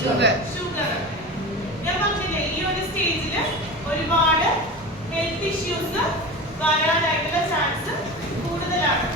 Sugar. ഞാൻ പറഞ്ഞില്ലേ ഈ ഒരു സ്റ്റേജിൽ ഒരുപാട് ഹെൽത്ത് ഇഷ്യൂസ് വരാനായിട്ടുള്ള ചാൻസ് കൂടുതലാണ്.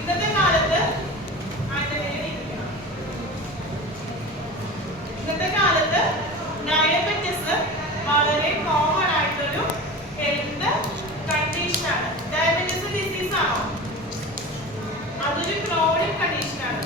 ഇന്നത്തെ കാലത്ത് ഡയബറ്റിസ് വളരെ കോമൺ ആയിട്ടൊരു ഹെൽത്ത് കണ്ടീഷനാണ്. ഡയബറ്റിസ് ഡിസീസ് ആണോ? അതൊരു ക്രോണിക് കണ്ടീഷനാണ്.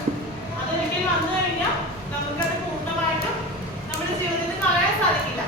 അതൊരിക്കലും വന്നു കഴിഞ്ഞാൽ നമുക്കത് പൂർണ്ണമായിട്ടും നമ്മുടെ ജീവിതത്തിൽ കളയാൻ സാധിക്കില്ല.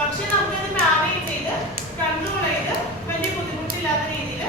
പക്ഷെ നമുക്കത് മാനേജ് ചെയ്ത് കൺട്രോൾ ചെയ്ത് വലിയ ബുദ്ധിമുട്ടില്ലാത്ത രീതിയിൽ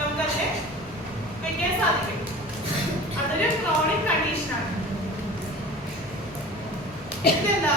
നമുക്കതിനെ വെക്കാൻ സാധിക്കും. അതൊരു ക്രോണിക് കണ്ടീഷനാണ്. ഇതെന്താ?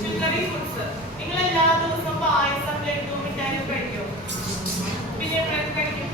Sugary foods. നിങ്ങൾ എല്ലാ ദിവസവും പായസം, ലഡു, മിഠായി കഴിക്കും. പിന്നെ കഴിക്കും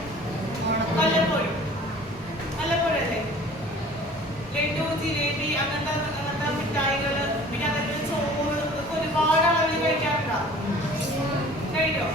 വല്ലപ്പോഴും അല്ലേ? ലഡു, ജിലേബി അങ്ങനത്തെ മിഠായികൾ, പിന്നെ അതൊക്കെ ചോറ് ഒരുപാട് അളവിൽ കഴിക്കാറുണ്ടോ? കഴിക്കോ?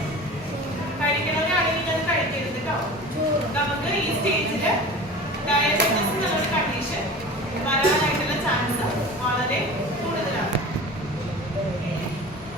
കഴിക്കണവരാണെങ്കിൽ അത് കഴിക്കരുത് കേട്ടോ. നമുക്ക് ഈ സ്റ്റേജില് ഡയബറ്റിസ് എന്നുള്ളൊരു കണ്ടീഷൻ വരാനായിട്ടുള്ള ചാൻസ് വളരെ കൂടുതലാണ്.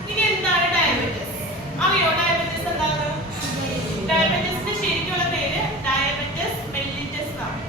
ഇനി എന്താണ് ഡയബറ്റിസ്? അറിയോ ഡയബറ്റിസ് എന്താണ്? ഡയബറ്റിസിന്റെ ശരിക്കുള്ള പേര് ഡയബറ്റിസ് മെല്ലിറ്റസ് എന്നാണ്.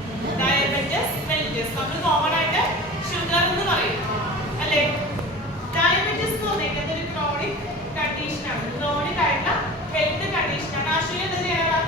ഡയബറ്റിസ് മെല്ലിറ്റസ് നമ്മൾ കോമൺ ആയിട്ട് ഷുഗർ എന്ന് പറയും അല്ലേ? ഡയബറ്റിസ് എന്ന് പറയുന്നത് ഒരു ക്രോണിക് കണ്ടീഷനാണ്. ക്രോണിക് ആയിട്ടുള്ള ഹെൽത്ത് കണ്ടീഷനാണ്. ആശുപത്രി എന്താ ചെയ്യണം?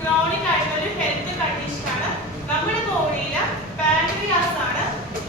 ക്രോണിക് ആയിട്ടുള്ള ഒരു ഹെൽത്ത് കണ്ടീഷനാണ്. നമ്മുടെ ബോഡിയിലെ പാൻക്രിയാസ് ആണ്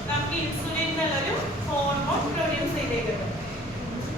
നമുക്ക് ഇൻസുലിൻ എന്നുള്ളൊരു ഹോർമോൺ പ്രൊഡ്യൂസ് ചെയ്തേക്കുന്നത്.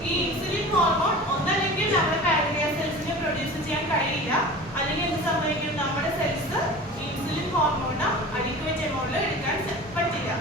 ഈ ഇൻസുലിൻ ഹോർമോൺ ഒന്നല്ലെങ്കിൽ നമ്മുടെ പാൻക്രിയാസ് സെൽസിനെ പ്രൊഡ്യൂസ് ചെയ്യാൻ കഴിയില്ല, അല്ലെങ്കിൽ എന്ത് സംഭവിക്കും? നമ്മുടെ സെൽസ് ഇൻസുലിൻ ഹോർമോൺ അഡിക്വേറ്റ് എമൗണ്ടിൽ എടുക്കാൻ പറ്റില്ല.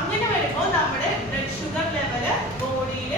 അങ്ങനെ വരുമ്പോൾ നമ്മുടെ ബ്ലഡ് ഷുഗർ ലെവല് ബോഡിയിൽ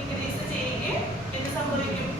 ഇൻക്രീസ് ചെയ്യുകയും എന്ത് സംഭവിക്കും?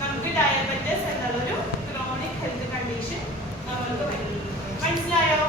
നമുക്ക് ഡയബറ്റിസ് എന്നുള്ളൊരു ക്രോണിക് ഹെൽത്ത് കണ്ടീഷൻ നമ്മൾക്ക് വരും. മനസ്സിലായോ?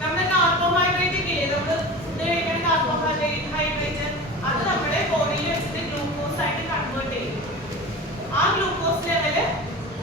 നമ്മുടെ കാർബോഹൈഡ്രേറ്റ് ഇല്ലേ, നമ്മൾ ഫുഡ് കഴിക്കുന്ന കാർബോഹൈഡ്രേറ്റ് അത് നമ്മുടെ ബോഡിയിൽ വെച്ചിട്ട് ഗ്ലൂക്കോസ് ആയിട്ട് കൺവേർട്ട് ചെയ്യും. ആ ഗ്ലൂക്കോസ് ലെവല്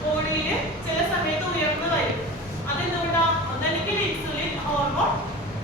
ബോഡിയിൽ ചില സമയത്ത് ഉയർന്നു വരും. അതെന്തുകൊണ്ടാ? ഒന്നല്ലെങ്കിൽ ഇൻസുലിൻ ഹോർമോൺ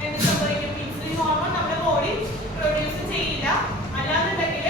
എന്ത് സംഭവിക്കും? ഇൻസുലിൻ ഹോർമോൺ നമ്മുടെ ബോഡി പ്രൊഡ്യൂസ് ചെയ്യില്ല. അല്ലാന്നുണ്ടെങ്കിൽ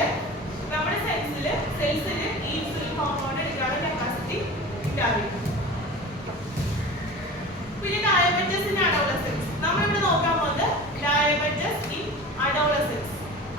നമ്മുടെ സെൽസിന് ഈ ഇൻസുലിൻ ഹോർമോൺ എടുക്കാനുള്ള കപ്പാസിറ്റി ഉണ്ടാവില്ല. പിന്നെ ഡയബറ്റിസ് ഇൻ അഡോളസൻസ്. നമ്മളിവിടെ നോക്കാൻ പോകുന്നത് ഡയബറ്റിസ് ഇൻ അഡോളസൻസ്.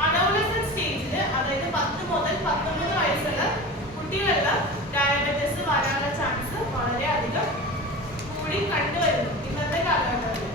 അഡോളസൻസ് സ്റ്റേജിൽ, അതായത് 10 മുതൽ 19 വയസ്സുള്ള കുട്ടികളിൽ ഡയബറ്റിസ് വരാനുള്ള ചാൻസ് വളരെ അധികം കൂടി കണ്ടുവരുന്നു ഇന്നത്തെ കാലഘട്ടത്തിൽ.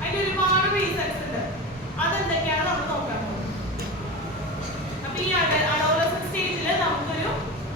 അതിന് ഒരുപാട് റീസൺസ് ഉണ്ട്. അതെന്തൊക്കെയാണ് നമ്മൾ നോക്കാൻ പോകുന്നത്. അപ്പൊ ഈ അഡോളസൻസ് സ്റ്റേജിൽ നമുക്കൊരു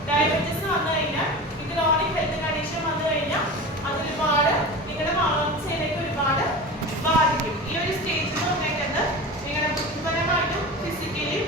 ഡയബറ്റിസ് വന്നു കഴിഞ്ഞാൽ, ക്രോണിക് ഹെൽത്ത് കണ്ടീഷൻ വന്നു കഴിഞ്ഞാൽ അതൊരുപാട് നിങ്ങളുടെ വളർച്ചയിലേക്ക് ഒരുപാട് ബാധിക്കും. ഈ ഒരു സ്റ്റേജിൽ നോക്കേണ്ടത് നിങ്ങളുടെ ബുദ്ധിപരമായിട്ടും ഫിസിക്കലിയും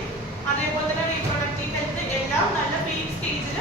അതേപോലെ തന്നെ റീപ്രൊഡക്റ്റീവ് ഹെൽത്ത് എല്ലാം നല്ല പീക്ക് സ്റ്റേജിൽ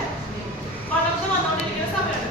വളർന്നു വന്നുകൊണ്ടിരിക്കുന്ന സമയമാണ്.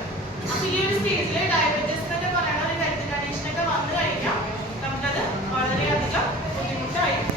അപ്പൊ ഈ ഒരു സ്റ്റേജിൽ ഡയബറ്റിസ് എന്നൊക്കെ പറയുന്ന ഒരു ഹെൽത്ത് കണ്ടീഷനൊക്കെ വന്നു കഴിഞ്ഞാൽ നമുക്കത് വളരെയധികം ബുദ്ധിമുട്ടായിരിക്കും.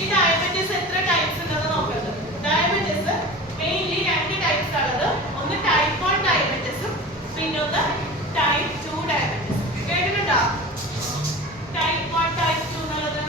ഈ ഡയബറ്റിസ് എത്ര ടൈപ്സ് ഉണ്ടെന്ന് നോക്കുന്നത്. ഡയബറ്റിസ് മെയിൻലി 2 ടൈപ്സ് ഉള്ളത്. ഒന്ന് ടൈപ്പ് 1 ഡയബറ്റിസും പിന്നൊന്ന് ടൈപ്പ് 2 ഡയബറ്റിസ്. കേട്ടിട്ടുണ്ടോ? ടൈപ്പ് 1 ടൈപ്പ് 2 എന്നുള്ളത്.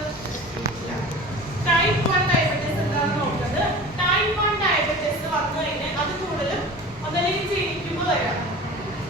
ടൈപ്പ് 1 ഡയബറ്റിസ് എന്താണെന്ന് നോക്കുന്നത്. ടൈപ്പ് 1 ഡയബറ്റിസ് വന്നു കഴിഞ്ഞാൽ അത് കൂടുതലും ഒന്നല്ലെങ്കിൽ ജനിക്കുമ്പോൾ വരാം.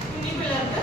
കുഞ്ഞി പിള്ളേർക്ക്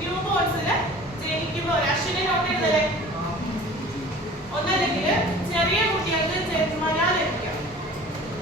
ന്യൂ ബോൺസിന് ജനിക്കുമ്പോൾ വരാം. അശ്വിനെ നോട്ട് ചെയ്തല്ലേ? ഒന്നല്ലെങ്കിൽ ചെറിയ കുട്ടികൾക്ക് ജന്മനാൽ ലഭിക്കാം.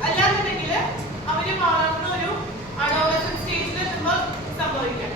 അല്ലാന്നുണ്ടെങ്കിൽ അവര് വളർന്ന ഒരു അഡോളസൻസ് സ്റ്റേജിൽ എത്തുമ്പോൾ സംഭവിക്കാം.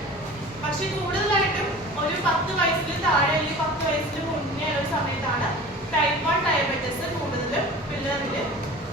പക്ഷെ കൂടുതലായിട്ടും ഒരു 10 വയസ്സിൽ താഴെ അല്ലെങ്കിൽ 10 വയസ്സിൽ മുന്നേ ഒരു സമയത്താണ് ടൈപ്പ് 1 ഡയബറ്റിസ് കൂടുതലും പിള്ളേരിൽ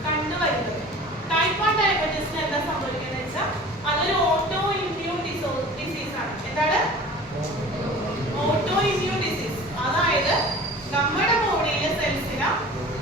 കണ്ടുവരുന്നത്. ടൈപ്പ് 1 ഡയബറ്റിസിന് എന്താ സംഭവിക്കുന്നത് വെച്ചാൽ അതൊരു ഓട്ടോ ഇമ്മ്യൂൺ ഡിസീസ് ആണ്. എന്താണ്? Auto immune disease. അതായത് നമ്മുടെ ബോഡിയിലെ സെൽസിനെ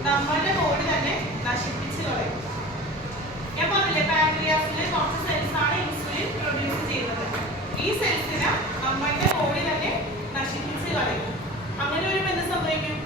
നമ്മുടെ ബോഡി തന്നെ നശിപ്പിച്ച് കളയും. ഞാൻ പറഞ്ഞില്ലേ, പാൻക്രിയാസിൽ കുറച്ച് സെൽസ് ആണ് ഇൻസുലിൻ പ്രൊഡ്യൂസ് ചെയ്യുന്നത്. ഈ സെൽസിനെ നമ്മുടെ ബോഡി തന്നെ നശിപ്പിച്ച് കളയും. അങ്ങനെ വരുമ്പോൾ എന്ത് സംഭവിക്കും?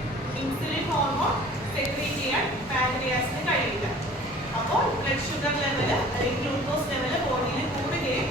ഇൻസുലിൻ ഹോർമോൺ സെക്രീറ്റ് ചെയ്യാൻ പാൻക്രിയാസിന് കഴിയില്ല. അപ്പോൾ ബ്ലഡ് ഷുഗർ ലെവല് അല്ലെങ്കിൽ ഗ്ലൂക്കോസ് ലെവല് ബോഡിയിൽ കൂടുകയും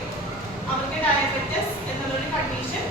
അവർക്ക് ഡയബറ്റിസ് എന്നുള്ളൊരു കണ്ടീഷൻ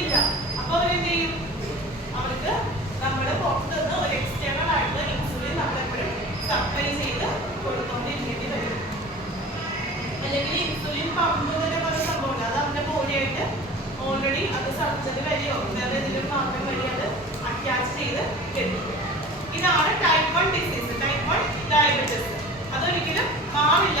1 ഡിസീസ്, ടൈപ്പ് 1 ഡയബറ്റിസ്. അതൊരിക്കലും മാറില്ല,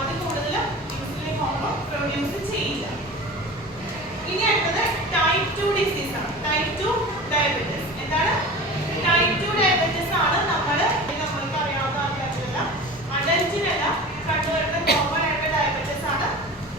അത് കൂടുതൽ ഇൻസുലിൻ ഹോർമോൺ പ്രൊഡ്യൂസ് ചെയ്യില്ല. ഇനി അടുത്തത് ടൈപ്പ് 2 ഡിസീസ് ആണ്, ടൈപ്പ് 2 ഡയബറ്റിസ്. എന്താണ് ടൈപ്പ് 2 ഡയബറ്റിസ്? ആണ് നമ്മൾക്ക് അറിയാവുന്ന ആൾക്കാർക്കെല്ലാം അഡൽറ്റിനല്ല കണ്ടുവരുന്ന കോമൺ ആയിട്ടുള്ള ഡയബറ്റിസ് ആണ്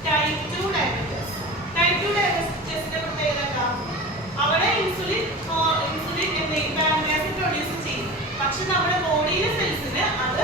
ടൈപ്പ് 2 ഡയബറ്റിസ്. ടൈപ്പ് 2 ഡയബറ്റിസിന്റെ പ്രത്യേകത എന്താ? അവിടെ ഇൻസുലിൻ പാൻക്രിയാസ് പ്രൊഡ്യൂസ് ചെയ്യും, പക്ഷെ നമ്മുടെ ബോഡിയിലെ സെൽസിന് അത്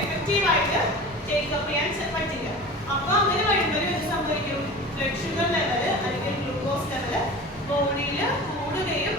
എഫക്റ്റീവ് ആയിട്ട് ടേക്കപ്പ് ചെയ്യാൻ പറ്റില്ല. അപ്പൊ അങ്ങനെ വരുമ്പോൾ എന്ത് സംഭവിക്കും? ബ്ലഡ് ഷുഗർ ലെവല് അല്ലെങ്കിൽ ഗ്ലൂക്കോസ് ലെവല് ബോഡിയിൽ കൂടുകയും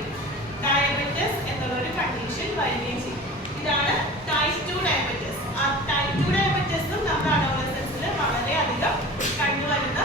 ഡയബറ്റിസ് എന്നുള്ള ഒരു കണ്ടീഷൻ വരികയും ചെയ്യും. ഇതാണ് ടൈപ്പ് 2 ഡയബറ്റിസ്. ആ ടൈപ്പ് 2 ഡയബറ്റിസും നമ്മുടെ അഡോളസൻസിൽ വളരെയധികം കണ്ടുവരുന്ന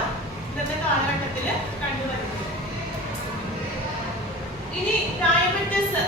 ഇന്നത്തെ കാലഘട്ടത്തിൽ കണ്ടുവരുന്നത്. ഇനി ഡയബറ്റിസ്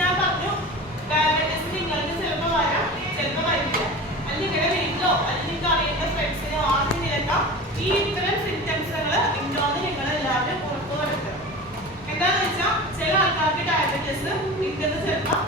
ഞാൻ പറഞ്ഞു, ഡയബറ്റിസ് നിങ്ങൾക്ക് ചിലപ്പോൾ വരാം, ചിലപ്പോൾ വരില്ല. അല്ലെങ്കിൽ നിങ്ങളുടെ വീട്ടിലോ അല്ലെങ്കിൽ നിങ്ങൾക്ക് അറിയുന്ന ഫ്രണ്ട്സിനോ ആദ്യം നിരക്കാം ഈ ഇത്തരം സിംറ്റംസുകൾ ഉണ്ടോയെന്ന് നിങ്ങൾ എല്ലാവരും ഉറപ്പുവരുത്തുക. എന്താണെന്ന് വെച്ചാൽ ചില ആൾക്കാർക്ക് ഡയബറ്റിസ് ഇല്ലെന്ന് ചിലപ്പോൾ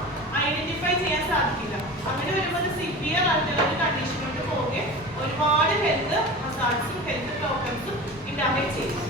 ഐഡന്റിഫൈ ചെയ്യാൻ സാധിക്കില്ല. അങ്ങനെ വരുമ്പോൾ സിവിയർ ആയിട്ടുള്ള ഒരു കണ്ടീഷനിലോട്ട് പോവുകയും ഒരുപാട് ഹെൽത്ത് ഹസാർഡ്സും ഹെൽത്ത് പ്രോബ്ലംസും ഉണ്ടാവുകയും ചെയ്യും.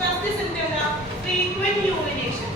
ഫസ്റ്റ് സിംറ്റം എന്താ? Frequent urination.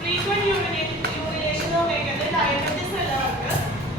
ഫ്രീക്വന്റ് യൂറിനേഷൻ എന്ന് പറയുന്നത് ഡയബറ്റിസ് ഉള്ളവർക്ക്,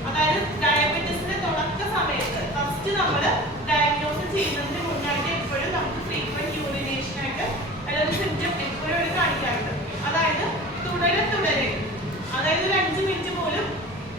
അതായത് ഡയബറ്റിസിന്റെ തുടക്ക സമയത്ത് ഫസ്റ്റ് നമ്മൾ ഡയഗ്നോസ് ചെയ്യുന്നതിന് മുന്നായിട്ട് എപ്പോഴും നമുക്ക് ഫ്രീക്വന്റ് യൂറിനേഷൻ ആയിട്ട് അതൊരു സിംറ്റം എപ്പോഴും ഒരു കാണിക്കാറുണ്ട്. അതായത് തുടരെ അതായത് ഒരു 5 മിനിറ്റ് പോലും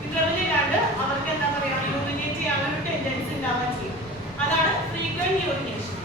ഇന്റർവെല്ലില്ലാണ്ട് അവർക്ക് എന്താ പറയാ യൂറിനേറ്റ് ചെയ്യാനുള്ള ഒരു ടെൻഡൻസി ഉണ്ടാവാൻ ചെയ്യും. അതാണ് ഫ്രീക്വന്റ് യൂറിനേഷൻ.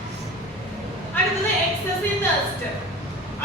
അടുത്തത് എക്സസീവ് തേഴ്സ്റ്റ്,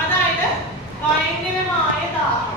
അതായത് ഭയങ്കരമായ ദാഹം.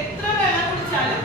എത്ര വെള്ളം കുടിച്ചാലും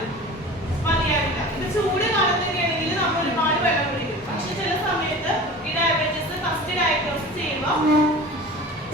മതിയാവില്ല. ഇത് ചൂട് കാലത്തൊക്കെ ആണെങ്കിൽ നമ്മൾ ഒരുപാട് വെള്ളം കുടിക്കും. പക്ഷെ ചില സമയത്ത് ഈ ഡയബറ്റിസ് ഫസ്റ്റ് ഡയഗ്നോസ്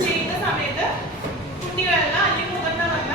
ചെയ്യുന്ന സമയത്ത് കുട്ടികളല്ല അല്ലെങ്കിൽ മുതിർന്നവല്ല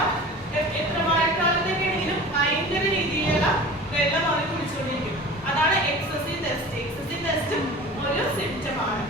എത്ര മഴക്കാലത്തൊക്കെ ആണെങ്കിലും ഭയങ്കര രീതിയിലുള്ള വെള്ളം അവർ കുടിച്ചുകൊണ്ടിരിക്കും. അതാണ് എക്സസീവ് തെസ്റ്റ്. എക്സസീവ് തെസ്റ്റും ഒരു സിംറ്റമാണ്.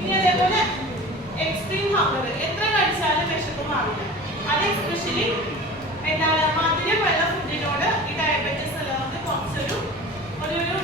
ഇനി അതേപോലെ എക്സ്ട്രീം ഹങ്കർ, എത്ര കഴിച്ചാലും വിശപ്പ് മാറില്ല. അത് എസ്പെഷ്യലി എന്താണ് മധുരമുള്ള ഫുഡിനോട് ഈ ഡയബറ്റിസ് ഉള്ളവർക്ക് കുറച്ചൊരു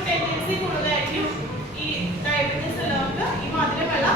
ടെൻഡൻസി കൂടുതലായിരിക്കും. ഈ ഡയബറ്റിസ് ഉള്ളവർക്ക് ഈ മധുരമുള്ള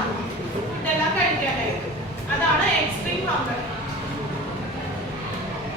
ഫുഡെല്ലാം കഴിക്കാനായിരിക്കും. അതാണ് എക്സ്ട്രീം ഹങ്കർ.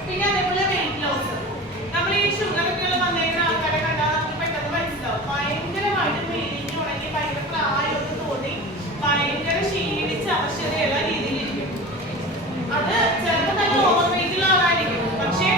പിന്നെ അതേപോലെ വെയിറ്റ് ലോസ്. നമ്മൾ ഈ ഷുഗർ ഒക്കെ വന്നേക്കുന്ന ആൾക്കാരെ കണ്ടാൽ നമുക്ക് പെട്ടെന്ന് മനസ്സിലാവും. ഭയങ്കരമായിട്ട് മെലിഞ്ഞ് ഉണങ്ങി ഭയങ്കര പ്രായമൊക്കെ തോന്നി ഭയങ്കര ക്ഷീണിച്ച് അവശതയുള്ള രീതിയിലിരിക്കും. അത് ചിലപ്പോൾ നല്ല ഓവർ വെയിറ്റുള്ള ആളായിരിക്കും. പക്ഷേ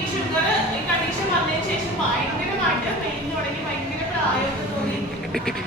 ഈ ഷുഗർ ഈ കണ്ടീഷൻ വന്നതിന് ശേഷം ഭയങ്കരമായിട്ട് മെലിഞ്ഞ് ഉണങ്ങി ഭയങ്കര പ്രായമൊക്കെ തോന്നി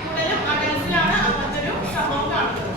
കൂടുതലും അഡൽസിലാണ് അങ്ങനത്തെ ഒരു സംഭവം കാണുന്നത്.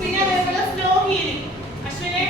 പിന്നെ അതേപോലെ സ്ലോ ഹീലിംഗ്. അശ്വിനെ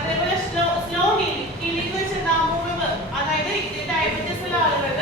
അതേപോലെ സ്ലോ ഹീലിംഗ് വെച്ചെന്താ മുറിവ്, അതായത് ഡയബറ്റിസ് ഉള്ള ആളുകൾ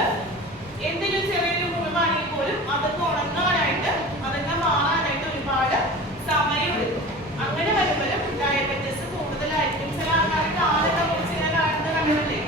എന്തെങ്കിലും ചെറിയൊരു മുറിവാണെങ്കിൽ പോലും അതൊക്കെ ഉണങ്ങാനായിട്ട് അതൊക്കെ മാറാനായിട്ട് ഒരുപാട് സമയം എടുക്കും. അങ്ങനെ വരുമ്പോഴും ഡയബറ്റിസ് കൂടുതലായിരിക്കും. ചില ആൾക്കാർ കാലൊക്കെ മുറിച്ച് കണ്ടിട്ടില്ലേ,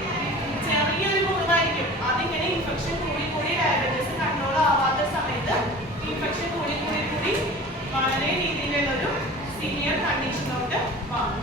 ചെറിയൊരു മുറിവായിരിക്കും. അതിങ്ങനെ ഇൻഫെക്ഷൻ കൂടി ഡയബറ്റിസ് കൺട്രോൾ ആവാത്ത സമയത്ത് ഇൻഫെക്ഷൻ കൂടി വളരെ രീതിയിലുള്ളൊരു സീനിയർ കണ്ടീഷനോട്ട് മാറും.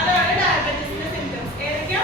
അതാണ് ഡയബറ്റിസിന്റെ സിംറ്റംസ്. ഏതൊക്കെയാ?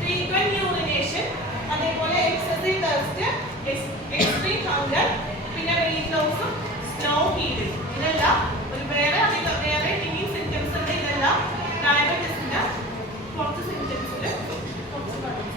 ഫ്രീക്വന്റ് യൂറിനേഷൻ, അതേപോലെ എക്സസീവ് തേഴ്സ്റ്റ്, എക്സ്ട്രീം ഹങ്കർ, പിന്നെ വെയിറ്റ് ലോസും സ്ലോ ഹീലിംഗ്. ഇതെല്ലാം വേറെ ഇനി സിംറ്റംസ് ഉണ്ട്. ഇതെല്ലാം ഡയബറ്റിസിന്റെ കുറച്ച് സിംറ്റംസിൽ കുറച്ച് കാണും.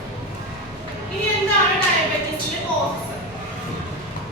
ഇനി എന്താണ് ഡയബറ്റിസിന്റെ കോസസ്?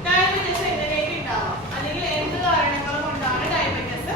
ഡയബറ്റിസ് എങ്ങനെയൊക്കെ ഉണ്ടാവാം, അല്ലെങ്കിൽ എന്ത് കാരണങ്ങൾ കൊണ്ടാണ് ഡയബറ്റിസ്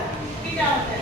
ഉണ്ടാവുന്നത്?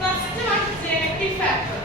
First one genetic factor.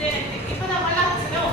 Genetic. ഇപ്പൊ നമ്മളുടെ അച്ഛനോ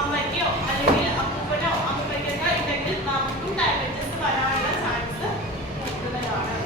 അമ്മയ്ക്കോ അല്ലെങ്കിൽ അപ്പൂപ്പനോ അമ്മയ്ക്കൊക്കെ ഉണ്ടെങ്കിൽ നമുക്കും ഡയബറ്റിസ് വരാനുള്ള ചാൻസ് കൂടുതലാണ്.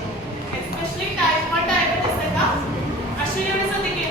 എസ്പെഷ്യലി ടൈപ്പ് 1 ഡയബറ്റിസ് ഒക്കെ അശ്വിനോട് ശ്രദ്ധിക്കുക.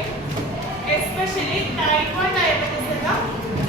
എസ്പെഷ്യലി ടൈപ്പ് 1 ഡയബറ്റിസ് ഒക്കെ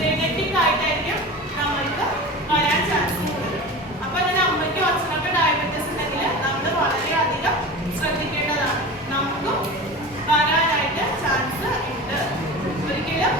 ജനറ്റിക് ആയിട്ടായിരിക്കും നമ്മൾക്ക് വരാൻ ചാൻസ് കൂടുതൽ. അപ്പൊ അങ്ങനെ അമ്മയ്ക്കോ അച്ഛനൊക്കെ ഡയബറ്റിസ് ഉണ്ടെങ്കിൽ നമ്മൾ വളരെയധികം ശ്രദ്ധിക്കേണ്ടതാണ്. നമുക്കും വരാനായിട്ട് ചാൻസ് ഉണ്ട്. ഒരിക്കലും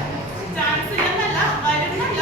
ചാൻസ് ഇല്ലെന്നല്ല, വരുന്നല്ല,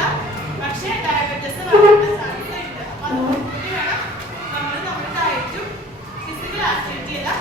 പക്ഷെ ഡയബറ്റിസ് വരാനുള്ള ചാൻസ് ഉണ്ട്. അപ്പൊ അതുകൊണ്ട് വേണം നമ്മൾ നമ്മുടെ ഡയറ്റും ഫിസിക്കൽ ആക്ടിവിറ്റി എല്ലാം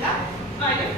ഇതെല്ലാം വരും.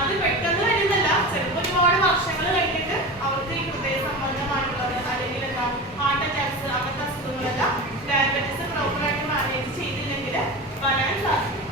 അത് പെട്ടെന്ന് വരുന്നല്ല, ചിലപ്പോൾ ഒരുപാട് വർഷങ്ങൾ കഴിഞ്ഞിട്ട് അവർക്ക് ഈ ഹൃദയ സംബന്ധമായിട്ടുള്ളത് അല്ലെങ്കിൽ എന്താ ഹാർട്ട് അറ്റാക്സ് അങ്ങനത്തെ അസുഖങ്ങളെല്ലാം ഡയബറ്റീസ് പ്രോപ്പറായിട്ട് മാനേജ് ചെയ്തില്ലെങ്കിൽ വരാൻ സാധിക്കും.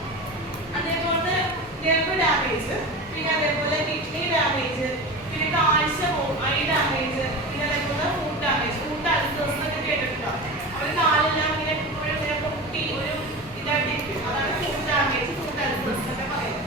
അതേപോലെ നെർവ് ഡാമേജ്, പിന്നെ അതേപോലെ കിഡ്നി ഡാമേജ്, പിന്നെ കാഴ്ച പോവും, ഐ ഡാമേജ്, പിന്നെ അതേപോലെ ഫുഡ് ഡാമേജ്, ഫുഡ് അൾസേഴ്സ് എന്നൊക്കെ കേട്ടിട്ടുണ്ടോ? അവർ കാലെല്ലാം ഇങ്ങനെ എപ്പോഴും ഇങ്ങനെ പൊട്ടി ഒരു ഇതായിട്ടിരിക്കും. അതാണ് ഫുഡ് ഡാമേജ്, ഫുഡ് അൾസേഴ്സ് എന്നൊക്കെ പറയുന്നത്.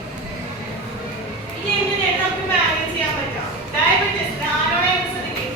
ഇനി എങ്ങനെയാണ് നമുക്ക് മാനേജ് ചെയ്യാൻ പറ്റുക? ഡയബറ്റീസിന് ആരോടെയും ശ്രദ്ധിക്കും.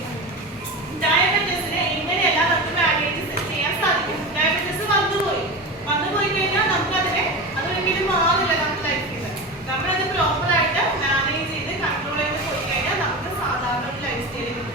ഡയബറ്റീസിന് എങ്ങനെയെല്ലാം നമുക്ക് മാനേജ് ചെയ്യാൻ സാധിക്കും? ഡയബറ്റീസ് വന്നുപോയി കഴിഞ്ഞാൽ നമുക്കതിനെ അതൊരിക്കലും മാറില്ല നമ്മുടെ ലൈഫിൽ. നമ്മളത് പ്രോപ്പറായിട്ട് മാനേജ് ചെയ്ത് കൺട്രോൾ ചെയ്ത് പോയി കഴിഞ്ഞാൽ നമുക്ക് സാധാരണ ഒരു ലൈഫ് സ്റ്റൈൽ കിട്ടും.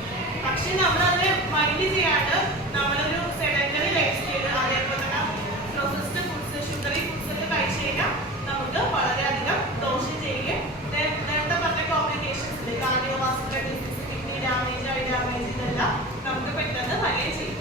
പക്ഷെ നമ്മളത് മൈൻഡ് ചെയ്യാണ്ട് നമ്മളൊരു സെഡന്ററി ലൈഫ് സ്റ്റൈൽ, അതേപോലെ തന്നെ പ്രോസസ്ഡ് ഫുഡ്സ്, ഷുഗറി ഫുഡ്സ് ഒക്കെ കഴിച്ചു കഴിഞ്ഞാൽ നമുക്ക് വളരെയധികം ദോഷം ചെയ്യും. നേരത്തെ പറഞ്ഞ complications, cardiovascular disease, kidney damage, I damage, ഇതെല്ലാം നമുക്ക് പെട്ടെന്ന് വരികയും ചെയ്യും.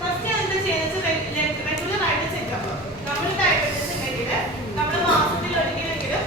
ഫസ്റ്റ് എന്താ ചെയ്യുന്നത്? റെഗുലർ ആയിട്ട് ചെക്കപ്പ്. നമ്മൾ ഡയബറ്റീസ് ഉണ്ടെങ്കിൽ നമ്മൾ മാസത്തിൽ ഒരിക്കലെങ്കിലും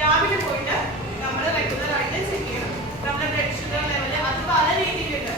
രാവിലെ പോയിട്ട് നമ്മൾ റെഗുലർ ആയിട്ട് ചെക്ക് ചെയ്യണം. നമ്മുടെ ബ്ലഡ് ഷുഗർ ലെവൽ അത് പല രീതിയിലുണ്ട്.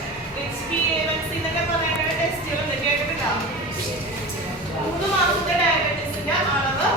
HbA1c എന്നൊക്കെ പറയുന്ന ടെസ്റ്റുകളുണ്ട്, കേട്ടിട്ടുണ്ടോ? 3 മാസത്തെ ഡയബറ്റീസിന്റെ അളവ്,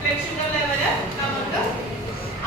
ബ്ലഡ് ഷുഗർ ലെവല് നമുക്ക്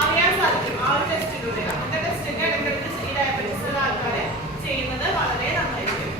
അറിയാൻ സാധിക്കും ആ ഒരു ടെസ്റ്റിലൂടെ. അങ്ങനത്തെ ടെസ്റ്റൊക്കെ ഇടയ്ക്കിടയ്ക്ക് ഈ ഡയബറ്റീസ് ഉള്ള ആൾക്കാരെ ചെയ്യുന്നത് വളരെ നന്നായിരിക്കും.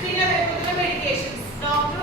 പിന്നെ റെഗുലർ മെഡിക്കേഷൻസ്, ഡോക്ടർ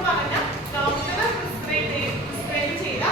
പ്രിസ്ക്രൈബ് ചെയ്ത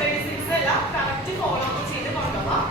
മെഡിസിൻസ് എല്ലാം കറക്റ്റ് ഫോളോ അപ്പ് ചെയ്ത് കൊണ്ടുപോകാം.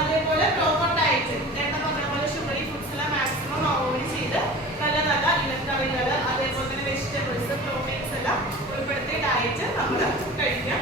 അതേപോലെ പ്രോപ്പർ ഡയറ്റ്, നേരത്തെ പറഞ്ഞ പോലെ ഷുഗറി ഫുഡ്സ് എല്ലാം മാക്സിമം അവോയ്ഡ് ചെയ്ത് നല്ല നല്ല ഇലക്കറികൾ, അതേപോലെ തന്നെ വെജിറ്റബിൾസ്, പ്രോട്ടീൻസ് എല്ലാം ഉൾപ്പെടുത്തിയ ഡയറ്റ് നമ്മൾ കഴിക്കുക.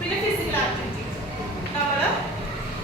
പിന്നെ ഫിസിക്കൽ ആക്ടിവിറ്റി, നമ്മൾ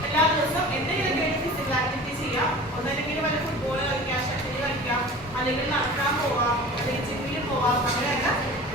എല്ലാ ദിവസവും എന്തെങ്കിലും ഫിസിക്കൽ ആക്ടിവിറ്റി ചെയ്യാം. ഒന്നല്ലെങ്കിൽ വല്ല ഫുട്ബോൾ കളിക്കാം, ഷട്ടിൽ കളിക്കാം, അല്ലെങ്കിൽ നടക്കാൻ പോവാം, അല്ലെങ്കിൽ ജിമ്മിൽ പോവാം. അങ്ങനെയല്ല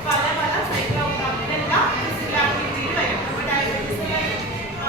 പല പല സൈക്കിൾ ഔട്ടാം, ഇതെല്ലാം ഫിസിക്കൽ ആക്ടിവിറ്റിയിൽ വരും. നമ്മുടെ ഡയബറ്റീസിലെ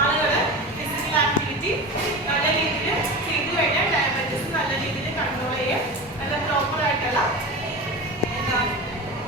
ആളുകൾ ഫിസിക്കൽ ആക്ടിവിറ്റി നല്ല രീതിയിൽ ചെയ്തു കഴിഞ്ഞാൽ ഡയബറ്റീസ് നല്ല രീതിയിൽ കൺട്രോൾ ചെയ്യാം. നല്ല പ്രോപ്പറായിട്ടുള്ള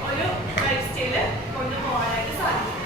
ഒരു ലൈഫ് സ്റ്റൈല് കൊണ്ടുപോകാനായിട്ട് സാധിക്കും.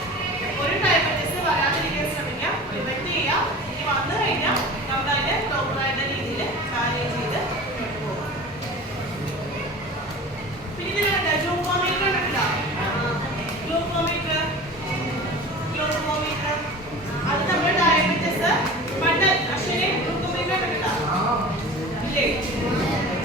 ഒരു ഡയബറ്റീസ് വരാതിരിക്കാൻ ശ്രമിക്കാം, പ്രിവെന്റ് ചെയ്യാം. ഇനി വന്നു കഴിഞ്ഞാൽ നമ്മൾ അതിനെ പ്രോപ്പറായിട്ടുള്ള രീതിയിൽ മാനേജ് ചെയ്ത് മുന്നോട്ട് പോകാം. പിന്നെ ഗ്ലൂക്കോമീറ്റർ ഉണ്ടല്ലോ, ഗ്ലൂക്കോമീറ്റർ അത് നമ്മുടെ ഡയബറ്റീസ് ബട്ടൺ അശ്വിനെ ഗ്ലൂക്കോമീറ്റർ ഉണ്ടല്ലോ ഇല്ലേ?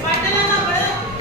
ബട്ടണാണ് നമ്മൾ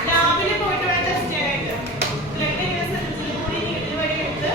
ലാബിൽ പോയിട്ട് വേണം ടെസ്റ്റ് ചെയ്യാനായിട്ട്. ബ്ലഡ് സിറിഞ്ചിൽ കൂടി നീഡിൽ വഴി എടുത്ത്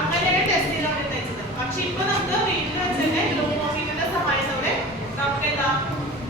അങ്ങനെയാണ് ടെസ്റ്റ് ചെയ്തുകൊണ്ട് വെച്ചത്. പക്ഷെ ഇപ്പൊ നമുക്ക് വീട്ടിൽ വെച്ച് തന്നെ ഗ്ലൂക്കോമീറ്ററിന്റെ സഹായത്തോടെ നമുക്ക് എന്താ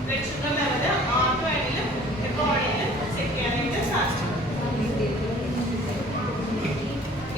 ബ്ലഡ് ഷുഗർ ലെവല് ആർക്ക് വേണമെങ്കിലും എപ്പോൾ വേണമെങ്കിലും ചെക്ക് ചെയ്യാനായിട്ട് സാധിക്കും.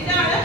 ഇതാണ്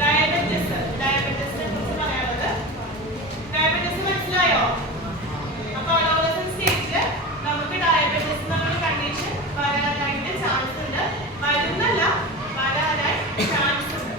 ഡയബറ്റീസിനെ കുറിച്ച് പറയാനുള്ളത്. ഡയബറ്റീസ് മനസ്സിലായോ? അപ്പൊ അഡോളസെന്റ് സ്റ്റേജില് നമുക്ക് ഡയബറ്റീസ് എന്നൊരു കണ്ടീഷൻ വരാനായിട്ട് ചാൻസ് ഉണ്ട്. വരുന്നല്ല, വരാനായി ചാൻസ് ഉണ്ട്.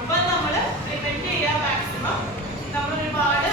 അപ്പൊ നമ്മൾ പ്രിവെന്റ് ചെയ്യുക മാക്സിമം. നമ്മൾ ഒരുപാട്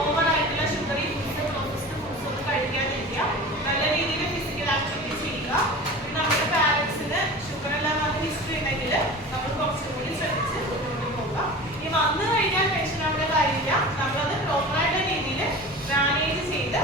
ഓവർ ആയിട്ടുള്ള ഷുഗറി ഫുഡ്സ്, പ്രോസസ്ഡ് ഫുഡ്സ് ഒന്നും കഴിക്കാതിരിക്കുക. നല്ല രീതിയിൽ ഫിസിക്കൽ ആക്ടിവിറ്റി ചെയ്യുക. നമ്മുടെ പാരന്റ്സിന് ഷുഗർ എല്ലാം വന്ന ഹിസ്റ്ററി ഉണ്ടെങ്കിൽ നമ്മൾ കുറച്ചുകൂടി ശ്രദ്ധിച്ച് മുന്നോട്ട് പോകാം. ഇനി വന്നു കഴിഞ്ഞാൽ ടെൻഷൻ ആവേണ്ട കാര്യമില്ല. നമ്മളത് പ്രോപ്പറായിട്ടുള്ള രീതിയിൽ മാനേജ് ചെയ്ത്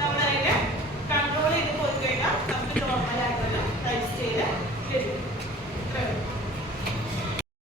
നമ്മളതിനെ കൺട്രോൾ ചെയ്ത് പോയി കഴിഞ്ഞാൽ നമുക്ക് നോർമൽ ആയിട്ടുള്ള ലൈഫ് സ്റ്റൈല് ലഭിക്കും.